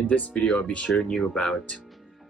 In this video, I'll be sharing you about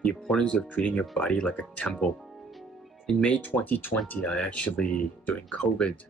the importance of treating your body like a temple. In May 2020, during COVID,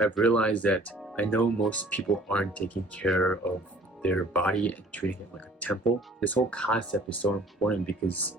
I've realized that I know most people aren't taking care of their body and treating it like a temple. This whole concept is so important because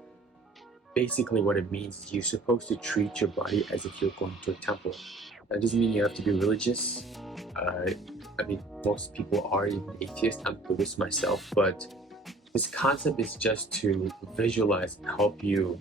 basically what it means is you're supposed to treat your body as if you're going to a temple. That doesn't mean you have to be religious. Most people are even atheists. I'm Buddhist myself, but this concept is just to visualize and help you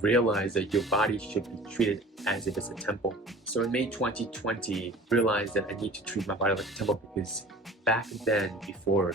realize that your body should be treated as if it's a temple. So in May 2020, I realized that I need to treat my body like a temple because back then, before,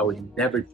I would never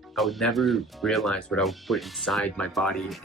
realize what I would put inside my body. And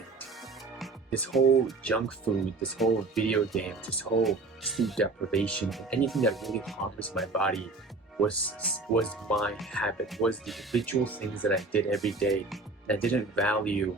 this whole junk food, this whole video game, this whole sleep deprivation, and anything that really harms my body was my habit, was the habitual things that I did every day. And I didn't value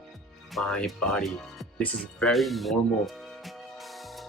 my body. This is very normal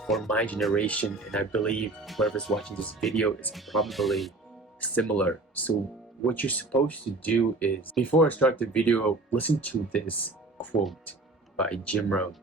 for my generation, and I believe whoever's watching this video is probably similar. So what you're supposed to do is, before I start the video, listen to this quote by Jim Rohn.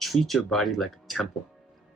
Treat your body like a temple,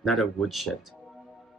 not a woodshed.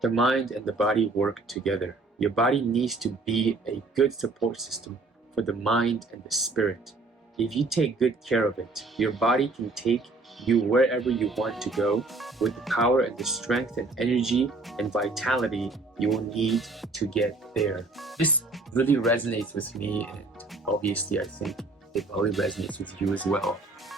The mind and the body work together. Your body needs to be a good support system for the mind and the spirit. If you take good care of it, your body can take you wherever you want to go with the power and the strength and energy and vitality you will need to get there. This really resonates with me, and obviously I think it probably resonates with you as well.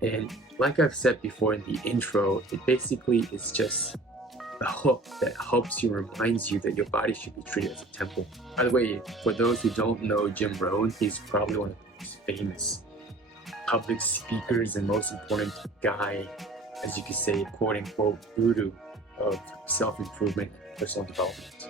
And like I've said before in the intro, it basically is just a hook that helps you, reminds you that your body should be treated as a temple. By the way, for those who don't know Jim Rohn, he's probably one of the most famous public speakers and most important guy, as you could say, quote unquote, guru of self-improvement and personal development.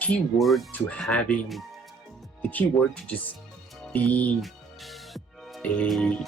The key word to just being a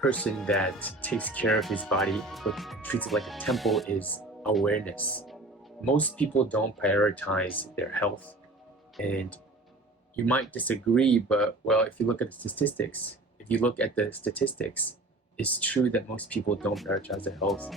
person that takes care of his body but treats it like a temple is awareness. Most people don't prioritize their health, and you might disagree, but well, if you look at the statistics, it's true that most people don't prioritize their health.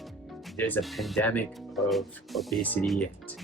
There's a pandemic of obesity and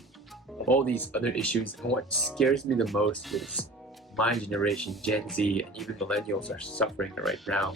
all these other issues, and what scares me the most is my generation, Gen Z, and even millennials are suffering right now.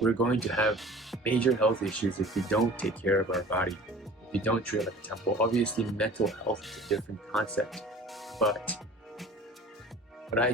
We're going to have major health issues if we don't take care of our body, if we don't treat it like a temple. Obviously, mental health is a different concept, but I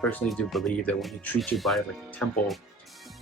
personally do believe that when you treat your body like a temple,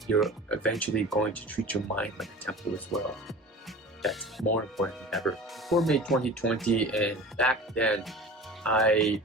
you're eventually going to treat your mind like a temple as well. That's more important than ever. Before May 2020, and back then, my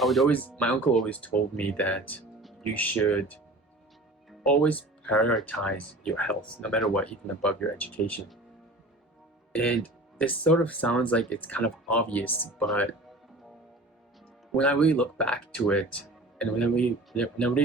uncle always told me that you should always prioritize your health, no matter what, even above your education. And this sort of sounds like it's kind of obvious, but when I really look back to it, and when I really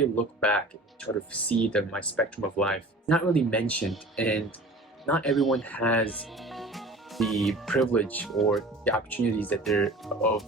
look back and try to see my spectrum of life, it's not really mentioned, and not everyone has the privilege or the opportunities that they're of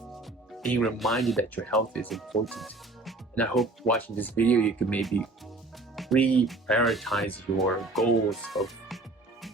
being reminded that your health is important. And I hope watching this video you can maybe reprioritize your goals of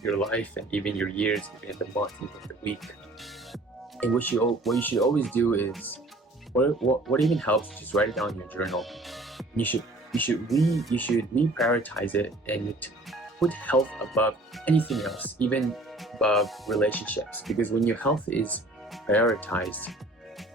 your life and even your years, even the month, even the week. And what you should always do is, what even helps, just write it down in your journal. You should reprioritize it and put health above anything else, even above relationships. Because when your health is prioritized,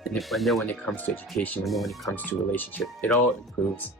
and when it comes to education, when it comes to relationship, it all improves.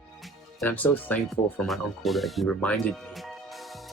And I'm so thankful for my uncle that he reminded me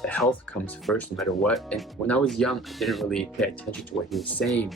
that health comes first no matter what. And when I was young, I didn't really pay attention to what he was saying.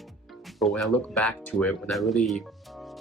But when I look back to it, when I really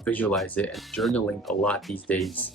visualize it, and journaling a lot these days,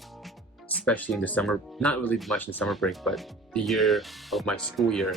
especially in the summer, not really much in the summer break, but the year of my school year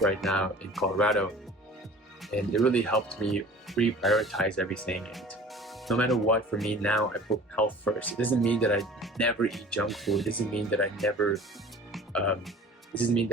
right now in Colorado. And it really helped me reprioritize everything. And no matter what, for me now, I put health first. It doesn't mean that I never eat junk food. It doesn't mean that I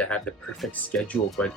have the perfect schedule, but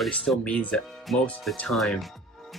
it still means that most of the time,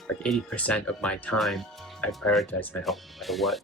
like 80% of my time, I prioritize my health no matter what.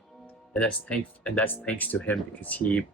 And that's thanks to him, because he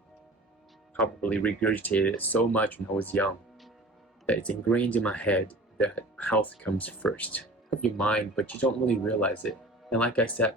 probably regurgitated it so much when I was young that it's ingrained in my head that health comes first. Of your mind, but you don't really realize it. And like I said,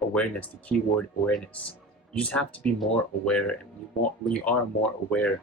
awareness, the key word awareness. You just have to be more aware, and when you are more aware,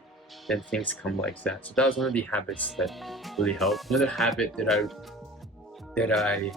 then things come like that. So that was one of the habits that really helped. Another habit that I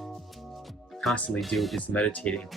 constantly do is meditating.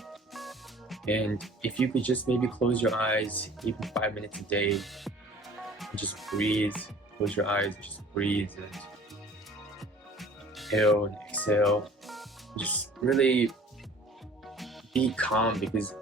And if you could just maybe close your eyes, even 5 minutes a day, and just breathe. Close your eyes, just breathe, and inhale and exhale. Just really be calm, because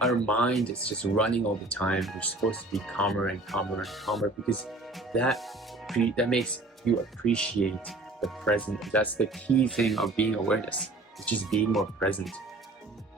our mind is just running all the time. We're supposed to be calmer and calmer and calmer, because that makes you appreciate the present. That's the key thing of being awareness. It's just being more present.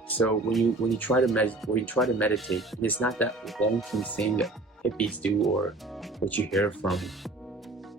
So when you try to meditate, it's not that wonky thing that hippies do, or what you hear from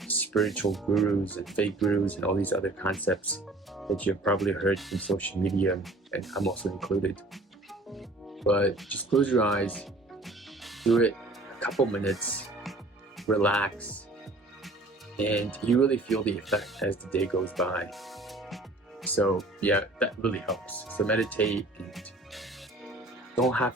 spiritual gurus and fake gurus and all these other concepts that you've probably heard from social media, and I'm also included. But just close your eyes, do it a couple minutes, relax, and you really feel the effect as the day goes by. So yeah, that really helps. So meditate, and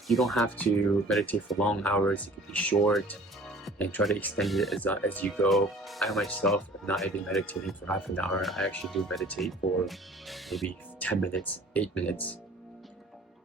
you don't have to meditate for long hours. It could be short, and try to extend it as you go. I myself am not even meditating for half an hour. I actually do meditate for maybe 10 minutes, 8 minutes.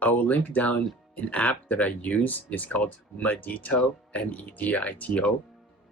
I will link down an app that I use. It's called Medito, Medito,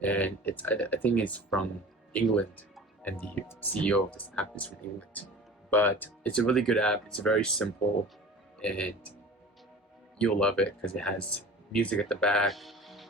and I think it's from England, and the CEO of this app is from England. But it's a really good app. It's very simple, and you'll love it because it has music at the back.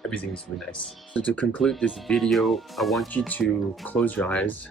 Everything is really nice. So to conclude this video, I want you to close your eyes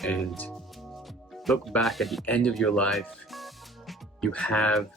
and look back at the end of your life. You have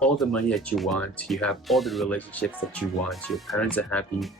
all the money that you want. You have all the relationships that you want. Your parents are happy.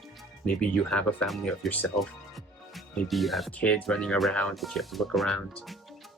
Maybe you have a family of yourself. Maybe you have kids running around that you have to look around.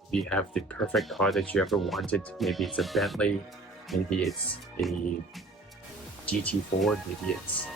Maybe you have the perfect car that you ever wanted. Maybe it's a Bentley. Maybe it's a GT Ford. Maybe it's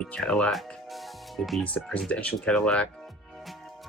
a Cadillac. Maybe it's a presidential Cadillac.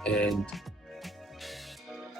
And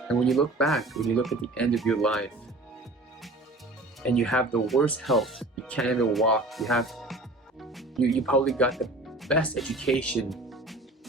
when you look back, when you look at the end of your life, and you have the worst health, you can't even walk, you probably got the best education,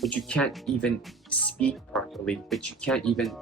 but you can't even speak properly, but you can't even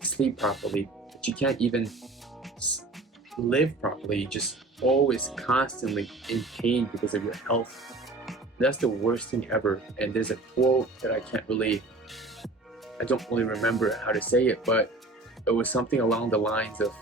sleep properly, but you can't even live properly. You're just always constantly in pain because of your health. That's the worst thing ever. And there's a quote that I don't really remember how to say it, but it was something along the lines of,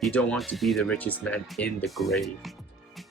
you don't want to be the richest man in the grave.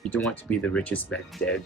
You don't want to be the richest man dead.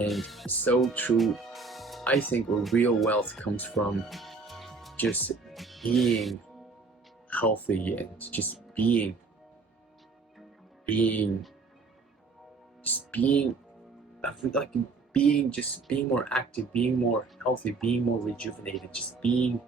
And it's so true. I think real wealth comes from just being healthy and just being more active, being more healthy, being more rejuvenated, just being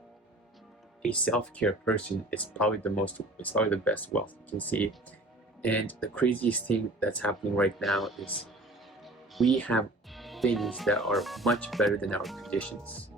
a self-care person is probably the best wealth you can see. And the craziest thing that's happening right now is we have things that are much better than our conditions,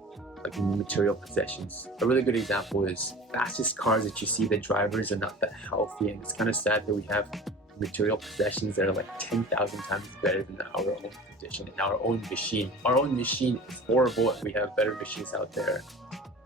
like material possessions. A really good example is fastest cars that you see, the drivers are not that healthy, and it's kind of sad that we have material possessions that are like 10,000 times better than our own condition and our own machine. Our own machine is horrible, and we have better machines out there.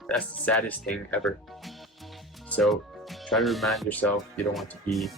That's the saddest thing ever. So try to remind yourself you don't want to be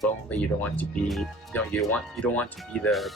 lonely. You don't want to be, you don't want to be the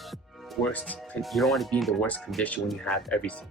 worst. You don't want to be in the worst condition when you have everything.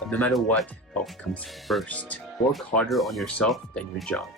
And no matter what, health comes first. Work harder on yourself than your job.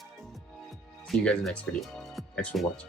See you guys in the next video. Thanks for watching.